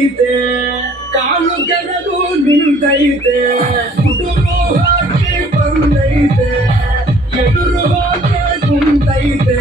ಕುಂತೈತೆ ಕಾಲು ಕೆಳದು ನಿಂತೈತೆ ಹುಡುರು ಹಾಕಿ ಬಂದೈತೆ ಎದುರು ಹೋಗಿ ಕುಂತೈತೆ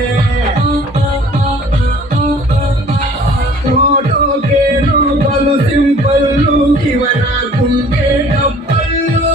ನೋಡೋಕೇನು ಬಲು ಸಿಂಪಲ್ಲು ಇವನ ಕುಂಟೆ ಡಬ್ಬಲ್ಲು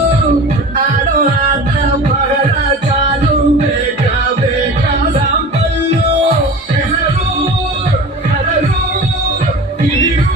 ಆಡೋ ಆಟ ಬಹಳ ಚಾಲು ಬೇಕಾ ಬೇಕಾ ಸಾಂಪಲ್ಲು ಹೆಸರು ಹಲರು ಇರು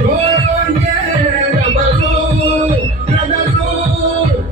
ನೋಡೋಂಗೆ ರಬರು ರದರು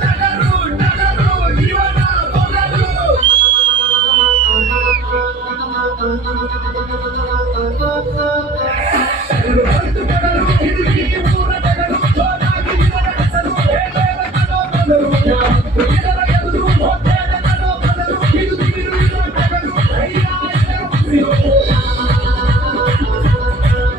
ಟಗರು ಟಗರು ಇವನ ಮೊಗಲು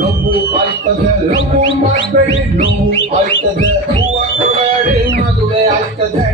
ನೋವು ಆಯ್ತದೆ ನೋವು ಮಾಡಬೇಡಿ ನೋವು ಆಯ್ತದೆ ಹೂವ ಕೊಡಬೇಡಿ ಮದುವೆ ಆಯ್ತದೆ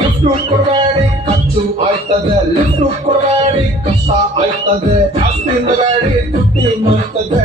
ಲಿಫ್ಟ್ ಕೊಡಬೇಡಿ ಖರ್ಚು ಆಯ್ತದೆ ಲಿಫ್ಟ್ ಕೊಡಬೇಡಿ ಕಷ್ಟ ಆಯ್ತದೆ ಜಾಸ್ತಿ ಬೇಡಿ ತುಟ್ಟಿ ಮಾಡ್ತದೆ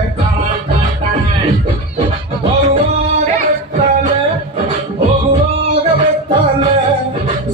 ಬರುವಾಗ ಬೆತ್ತಲೆ ಹೋಗುವಾಗ ಬೆತ್ತಲೆ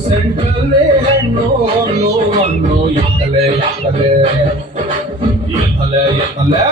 ಸೆಂಟ್ರಲ್ಲಿ ಹೆಣ್ಣು ನೋವನ್ನು ಯಾಕಲೆ ಯಾಕಲೆ ಎತ್ತಲೆ ಎತ್ತಲೆ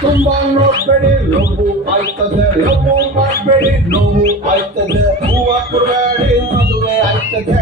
ತುಂಬಾ ನೋಡ್ಬೇಡಿ ನೋವು ಆಯ್ತದೆ ನೋವು ಮಾಡಬೇಡಿ ನೋವು ಆಯ್ತದೆ ಹೂವ ಕೊಡಬೇಡಿ ಮದುವೆ ಆಯ್ತದೆ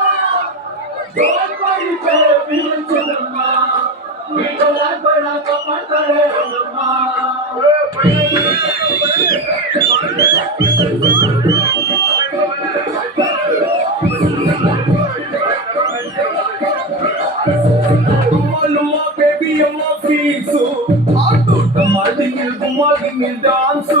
డాన్సు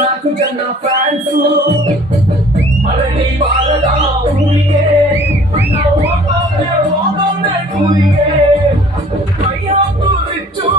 నాకు జన ఫ్యాన్స్ మళ్ళీ బాలదా ఊరికే ఊరికే అయ్యా గురిచ్చు